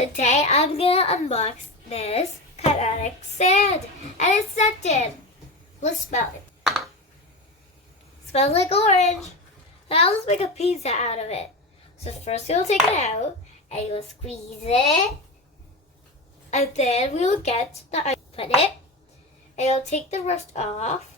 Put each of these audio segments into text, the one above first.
Today I'm gonna unbox this Kinetic sand, and it's scented. Let's smell it. Smells like orange. Now let's make a pizza out of it. So first we'll take it out and you'll squeeze it, and then we'll get the ice, put it, and you'll take the rust off,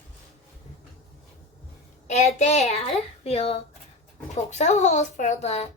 and then we'll poke some holes for the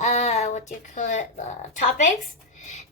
the toppings,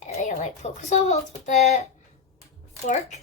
and then you'll poke some holes with the fork.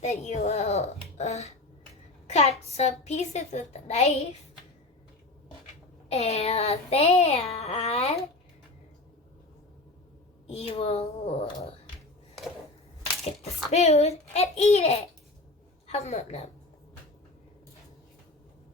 Then you will cut some pieces with the knife, and then you will get the spoon and eat it. Hum num num.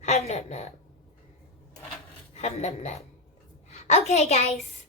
Hum num num. Hum num num. Okay, guys.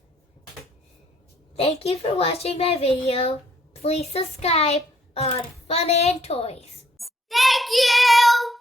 Thank you for watching my video. Please subscribe on Fun and Toys. Thank you!